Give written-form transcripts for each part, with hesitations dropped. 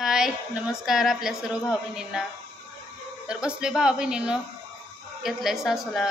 हाय नमस्कार आपल्या सर्व भाऊ बहिणींना. तर बसलोय भाऊ बहिणींनो. घेतलंय सासूला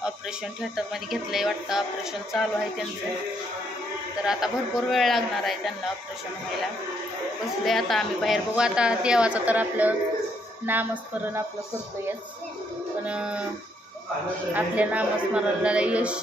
ऑपरेशन थिएटरमध्ये घेतलंय वाटतं. ऑपरेशन चालू आहे त्यांचं. तर आता भरपूर वेळ लागणार आहे त्यांना ऑपरेशन व्हायला. बसलोय आता आम्ही बाहेर. बघू आता देवाचं तर आपलं नामस्मरण आपलं करतोयच, पण आपल्या नामस्मरणाला यश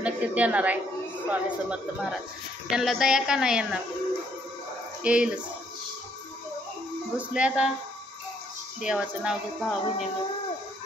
नक्कीच देणार आहे स्वामी समर्थ महाराज. त्यांना दया का नाही येणार, येईलच. बसले आता देवाचं नाव घेत भावा बहिणीनं.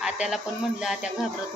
आत्याला पण म्हणलं, आत्या घाबरत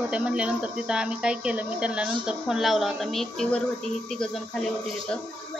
होत्या म्हणल्यानंतर तिथं आम्ही काय केलं, मी त्यांना नंतर फोन लावला होता. मी एकटी वर होती, ही तिघंजण खाली होती तिथं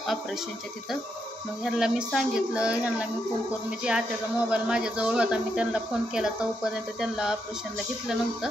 ऑपरेशनच्या तिथं. मग ह्यांना मी सांगितलं, ह्यांना मी फोन करून, म्हणजे आत्याचा मोबाईल माझ्याजवळ होता, मी त्यांना फोन केला. तोपर्यंत त्यांना ऑपरेशनला घेतलं नव्हतं.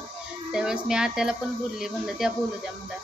त्यावेळेस मी आत्याला पण बोलली, म्हणलं त्या बोलू द्या म्हणलं.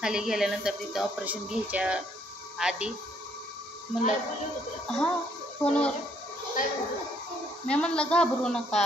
खाली गेल्यानंतर तिथं ऑपरेशन घ्यायच्या आधी म्हणलं, हां फोनवर मी म्हणलं घाबरू नका.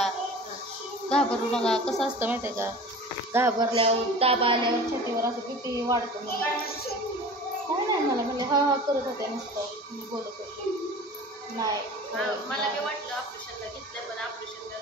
कसं असतं माहिती आहे का, घाबरल्यावर दाबा आल्यावर छातीवर असं किती वाढतं. म्हणलं काय नाही, मला म्हणले हा हा करत होते नुसतं, मी बोलत होते. नाही मला बी वाटलं ऑपरेशनला घेतलं, पण ऑपरेशनला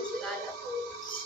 उशीर आला.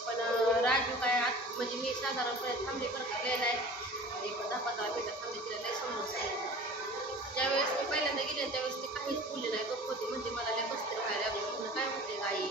पण राजू काय म्हणजे मी साधारणपणे थांबले करता गेला आहे, एक 10-15 मिनिटं थांबले. तिला लय समजून सांगितलं. ज्यावेळेस मी पहिल्यांदा गेले त्यावेळेस ती काहीच बोलली नाही, गप्प होती. म्हणजे मला लय कसतरी व्हायला लागलं. म्हणलं काय होते गाई,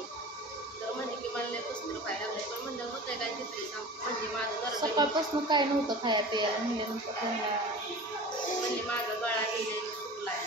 तर म्हणजे की मला लय कसतरी व्हायला लागलं. पण म्हणलं होतंय काय तिथे सांग, म्हणजे माझं सकाळपासून काय नव्हतं खाया पियाला. म्हणल्यानंतर त्यांना म्हणजे माझा गळा गेले सुकलाय,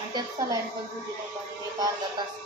आणि त्यात सलाईन पण दिली बाबा. एक अर्धा तास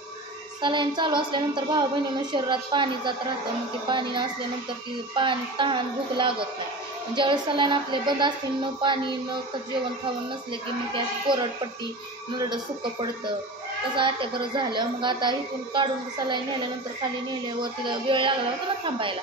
सलाईन चालू असल्यानंतर भावा बहिणीनं शरीरात पाणी जात राहतं. मग ते पाणी नसल्यानंतर ती पाणी तहान भूक लागत नाही. ज्यावेळेस सलाईन आपले बंद असतील, न पाणी न जेवण खाऊन नसले की मग त्या कोरड पडती, नरडं सुकं पडतं. तसं आता बरं झालं. मग आता इथून काढून सलाईन नेल्यानंतर खाली नेल्यावर तिला वेळ लागला होता ना थांबायला.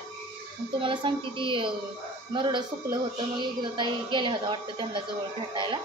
मग तुम्हाला सांगते ती नरडं सुकलं होतं. मग एकदा ताई गेल्या होत्या वाटतं त्यांना जवळ भेटायला,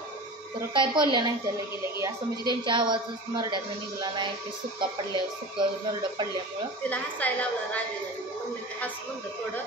तर काय बोलल्या नाही त्याला गेले असं, म्हणजे त्यांच्या आवाजच नरड्यातनं निघला नाही. ते सुकं नरडं पडल्यामुळं तिला हसायला लावलं राजेला. म्हणलं की हस म्हणलं, थोडं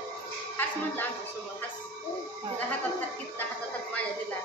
हस म्हणलं आमच्यासमोर हस. तिला हातात हात घेतला, हातात हात माझ्या दिला,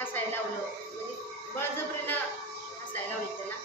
हसायला लावलं. म्हणजे बळजबरीनं हसायला लावली त्याला.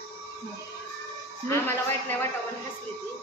आम्हाला वाईट नाही वाटावं म्हणून हसली ती,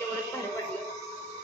तेवढंच भारी पडलं.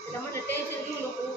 तिला म्हणलं टेन्शन घेऊ नको,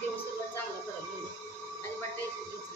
देव सगळं चांगलं करत म्हणून, अजिबात टेन्शन घ्यायचं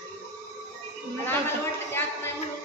नाही. आम्हाला वाटतं की आत नाही म्हणून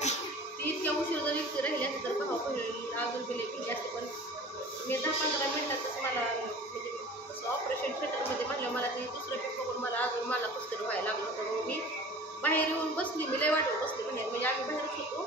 ती इतक्या उशीर जर व्यक्ती राहिली असते तर भाऊ बहिणी अजून गेले गेली असते. पण मी 10-15 मिनिटातच मला म्हणजे कसं ऑपरेशन थिएटरमध्ये म्हणलं, मला ती दुसरं पीक बघून मला अजून मला कसं व्हायला लागलं होतं. मग मी बाहेर येऊन बसली, मी लय वाटत बसली म्हणजे आम्ही बाहेरच होतो.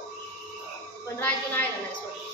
पण राजून आयला नाही सोडलं.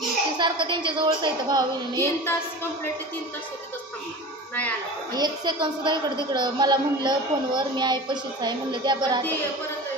ते सारखं त्यांच्या जवळच येतं भावा बहिणीने. 3 तास कंप्लीट, 3 तास तिथंच थांबला, नाही आला 1 सेकंद सुद्धा इकडं तिकडं. मला म्हणलं फोनवर मी आई पशीच आहे, म्हणलं त्या बरं. ते परत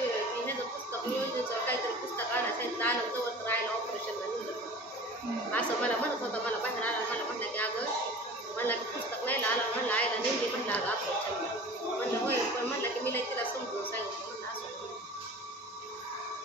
ह्याचं पुस्तक योजनेचं काहीतरी पुस्तक आणायचं आलं जवळ तर राहायला ऑपरेशनला निघलं असं मला म्हणत होतं. मला बाहेर आला, मला म्हणलं की अगं म्हणलं की पुस्तक नाही आलं, म्हणलं आयला नेमली, म्हणलं अगं ऑपरेशनला. म्हणलं होय, पण म्हणलं की मी तिला समजून सांगितलं. म्हणलं असं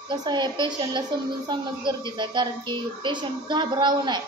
कसं आहे, पेशंटला समजून सांगणंच गरजेचं आहे. कारण की पेशंट घाबरावं नाही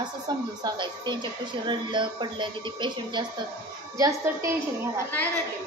असं समजून सांगायचं. त्यांच्यापाशी रडलं पडलं की ते पेशंट जास्त टेन्शन घ्यायला नाही रडले.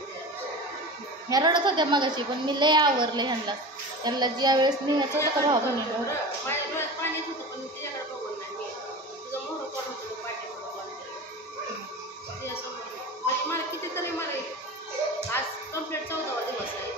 ह्या रडत होत्या मगाशी, पण मी लय आवरलं त्यांना ज्या वेळेस निघायचं होतं का भावा बहिणीला. माझ्या डोळ्यात पाणीच होतं, पण तिच्याकडे बघून नाही. मी तुझं मोहर करून होतं पाठी म्हणजे मला कितीतरी मला आज कंप्लीट 14वा दिवस आहे.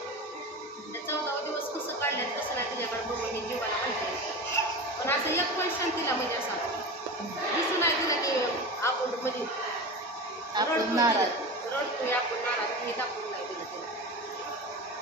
त्या 14वा दिवस कसं काढल्यात कसं नाही तुझ्याकडे बघून मी जीवाला माहिती. पण असं एक पण सण तिला म्हणजे असा दिसून नाही तिला की आपण म्हणजे आपण नाराज रडतोय, आपण नाराज, मी दाखवून नाही दिलं तिला.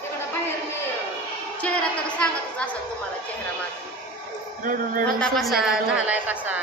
तिकडं बाहेर मी चेहरा तर सांगतच असाल तुम्हाला, चेहरा माझा रडून कसा झालाय, कसा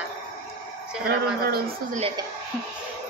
चेहरा रडून सुजल्या त्या.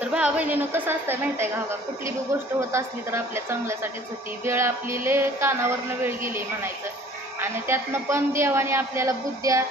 तर भावा बहिणीनं कसं असतंय माहिती आहे का, कुठली बी गोष्ट होत असली तर आपल्या चांगल्यासाठीच होती. वेळ आपली लय कानावरनं वेळ गेली म्हणायचं, आणि त्यातनं पण देवाने आपल्याला बुद्ध्या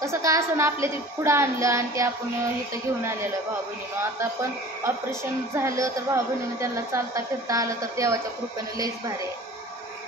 कसं का असं ना आपल्या ते पुढं आणलं, आणि ते आपण इथं घेऊन आलेलं आहे भावा बहिणीनं. आता पण ऑपरेशन झालं तर भावा बहिणीनं त्यांना चालता फिरता आलं तर देवाच्या कृपेने लयच भारी आहे.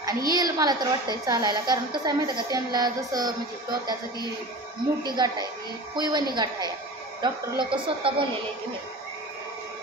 आणि येईल मला तर वाटतंय चालायला. कारण कसं आहे माहिती आहे का, त्यांना जसं म्हणजे डोक्याचं ती मोठी गाठ आहे, ती कुईवणी गाठ आहे. डॉक्टर लोक स्वतः बोललेले की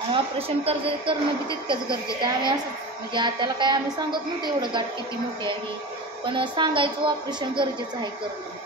आणि ऑपरेशन करणं बी तितकंच गरजेचं आहे. आम्ही असं म्हणजे त्याला काय आम्ही सांगत नव्हतो एवढं गाठ किती मोठी आहे, पण सांगायचं ऑपरेशन गरजेचं आहे करणं.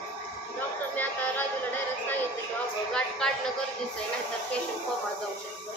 डॉक्टरने आता राजूला डायरेक्ट सांगितलं की गाठ काढणं गरजेचं आहे, नाहीतर पेशंट कोमा जाऊ शकतो.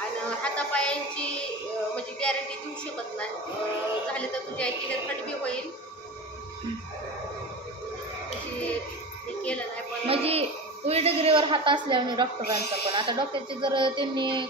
आणि हातापायांची म्हणजे गॅरंटी देऊ शकत नाही. झाले तर तुझ्या क्लिअर कट बी होईल. हे केलं नाही पण म्हणजे पुढे डिग्रीवर हात असल्याने डॉक्टरांचा पण आता डॉक्टरची जर त्यांनी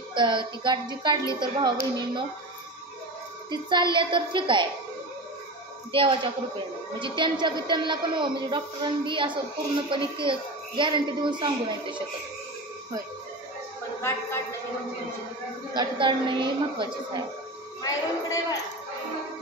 ती गाठ जी काढली तर भाऊ बहिणींनो ती चालल्या तर ठीक आहे देवाच्या कृपेने. म्हणजे त्यांना पण म्हणजे डॉक्टरांनी असं पूर्णपणे गॅरंटी देऊन सांगू नाही ते शकत. होय, पण गाठ काढणं गाठ काढणं हे महत्त्वाचंच आहे.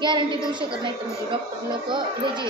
गॅरंटी देऊ शकत नाही तर म्हणजे डॉक्टर लोक हे जे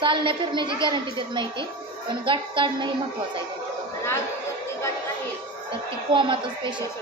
चालण्या फिरण्याची गॅरंटी देत नाही ते, पण गाठ काढणं हे महत्त्वाचं आहे त्यांच्याकडे. तर ती कोमातच पेशंट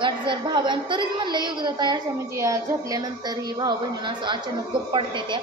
गाठ जर भाऊ बहीण तरीच म्हणलं योग्यता आहे अशा म्हणजे झोपल्यानंतर ही भाऊ बहिणीनं असं अचानक गप्प पडते त्या.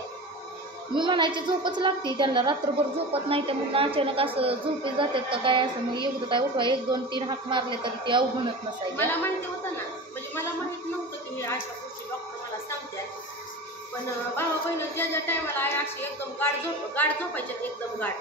मी म्हणायची झोपच लागते त्यांना, रात्रभर झोपत नाही त्या म्हणून अचानक असं झोपे जातात का काय असं. मग योग्यता काय उठवा 1 2 3 हाक मारले तरी ते अवघडत नसायचं. मला माहिती होतं ना, म्हणजे मला माहीत नव्हतं की हे अशा गोष्टी डॉक्टर मला सांगतात. पण भावा बहिण ज्या टायमाला आहे अशी एकदम गाठ झोपायचे एकदम गाठ,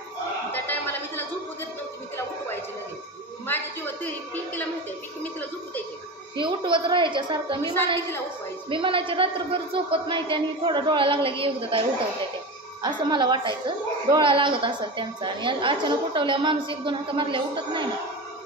त्या टायमाला मी तिला झोपू देत नव्हती. मी तिला उठवायची लगेच. माझ्या जीवात ते पिंकीला माहिती आहे, पिंकी मी तिला झोपू द्यायची हे उठवत राहायच्या सारखं. मी तिला उठवायची. मी म्हणायचे रात्रभर झोपत नाही आणि थोडा डोळा लागला की योग्य काय उठवते ते असं मला वाटायचं. डोळा लागत असेल त्यांचा आणि अचानक उठवल्या माणूस 1 2 हाका मारल्या उठत नाही ना.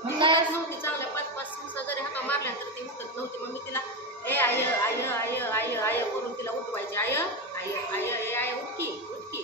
मग काय नव्हती चांगल्या 5 5 6 जरी हाका मारल्या तर ती उठत नव्हती. मग मी तिला ए आय आय आय आय आय करून तिला उठवायची. आय आय आय आय आय उठकी उठकी.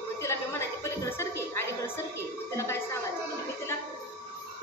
मग तिला मी म्हणायची पलीकडे सरकी अलीकडे सरकी. मग तिला काय सांगायचं. मी तिला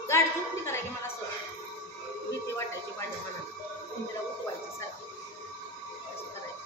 गाडी झोपली का नाही की मला असं भीती वाटायची माझ्या मनात. तिला उठवायची सारखी असं करायचं.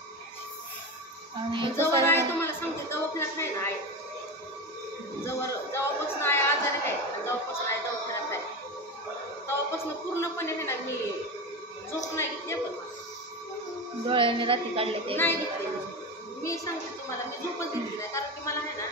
आणि जवळ आहे तुम्हाला सांगते दवाखान्यात नाही ना आहे. जेव्हापासून आहे आजारी आहे, जेव्हापासून आहे दवाखान्यात आहे तेव्हापासून पूर्णपणे आहे ना मी झोप नाही घेतली. पण डोळ्याने रात्री काढले ते नाही घेतली. मी सांगते तुम्हाला मी झोपच घेतली नाही. कारण की मला आहे ना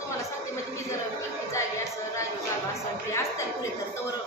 तुम्हाला सांगते म्हणजे मी जर पिंकी जागी असं राजू जागा असं ते असतं पुढे तर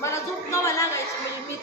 मला झोप कवा लागायची. म्हणजे मी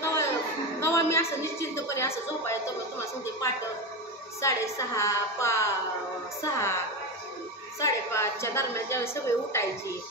कवा मी असं निश्चिंतपणे असं झोपायचं. तेव्हा तुम्हाला सांगते 5:30 6:30च्या दरम्यान ज्यावेळेस सगळे उठायची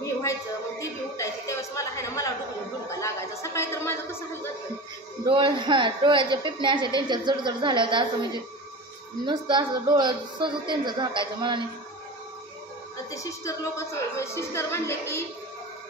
मी व्हायचं मग ती बी उठायची त्यावेळेस मला आहे ना मला डुलका लागायचा. सकाळी तर माझं कसं हाल जातं. डोळ्याच्या पिपण्या अशा त्यांच्या जडजड झाल्या होत्या. असं म्हणजे नुसतं असं डोळं सजू त्यांचं झाकायचं मनाने. ते सिस्टर म्हणले की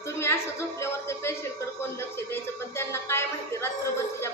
तुम्ही असं झोपल्यावर ते पेशंटकडे कोण लक्ष द्यायचं. पण त्यांना काय माहिती रात्रभर तिच्या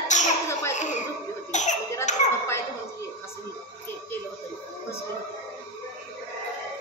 तिचा पाय धरून झोपली होती. म्हणजे रात्रभर पाय धरून असं केलं होतं बसली होती.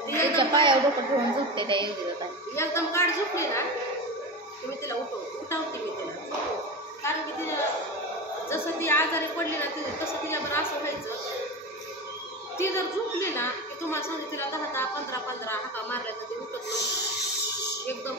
त्याच्या पायावर डोकं ठेवून झोपते त्या योग्यता. एकदम गाठ झोपली ना की मी तिला उठवते मी तिला. कारण की तिला जसं ती आजारी पडली ना तसं तिच्याबरोबर असं व्हायचं. ती जर झोपली ना की तुम्हाला सांगते तिला 10 15 हाका मारल्या तर ती उठत नव्हती एकदम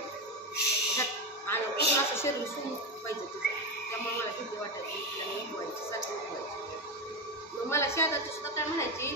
आणि पूर्ण असं शरीर सून व्हायचं तिचं. त्यामुळे मला भीती वाटायची. तिला उठवायची सारखी उठवायची. मग मला शेजारची सुद्धा काय म्हणायची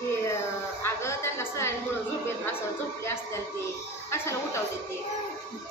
की अगं त्यांना सगळ्यांमुळं झोपेल असं झोपले असतील ते कशाला उठावते ते.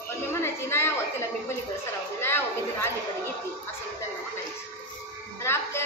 पण मी म्हणायची नाही यावं तिला मी पलीकडे सरावते नाही यावं मी तिला अलीकडे घेते असं मी त्यांना म्हणायची. आणि आपल्या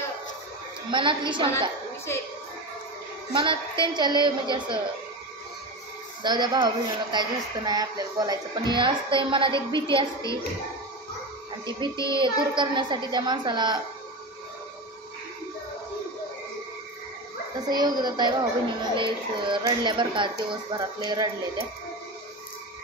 मनातली शंका विषय मनात त्यांच्या लय म्हणजे असं जाऊ द्या भाऊ बहिणीला काय जास्त नाही आपल्याला बोलायचं. पण हे असतंय मनात एक भीती असते आणि ती भीती दूर करण्यासाठी त्या माणसाला तसं योग्य जात आहे. भाऊ बहिणीनं लयच रडल्या बरं का दिवसभरात लय रडले त्या.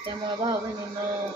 त्यामुळं भाऊ बहिणीनं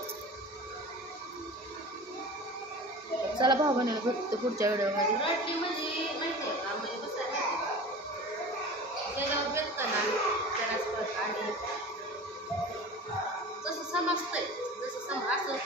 चला भाऊ बहिणीला भेटतो पुढच्या व्हिडिओमध्ये. रडली म्हणजे माहिती आहे का म्हणजे कसं आहे त्याच्यावर भेटतं ना त्यालाच कळतं. आणि जसं समजतंय जसं असं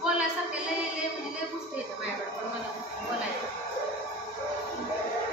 बोलायसारखे लय गोष्टी येतं माझ्याकडे. पण मला बोलायचं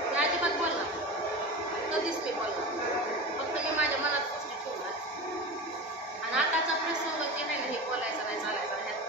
मी अजिबात बोलणार कधीच मी बोलणार. फक्त मी माझ्या मनात गोष्टी ठेवणार. आणि आताचा प्रसंग जे आहे ना हे बोलायचं नाही चालायचं ह्यात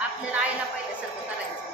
आपल्याला आईला पहिल्यासारखं करायचं.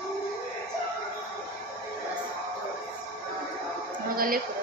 मग लेकरं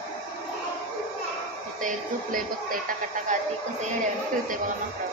तिथं एक झोपलंय बघतंय टाका ती कसं येण्यावर खेळतंय बघा नसतात.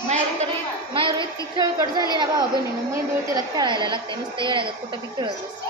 मायरू इतकी खेळकट झाली ना भावा बहिणीनं मैंदूळ तिला खेळायला लागते नुसतं येण्यागत कुठं बी खेळत असते.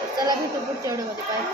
तर चला भेटू पुढच्या व्हिडिओमध्ये. बाय.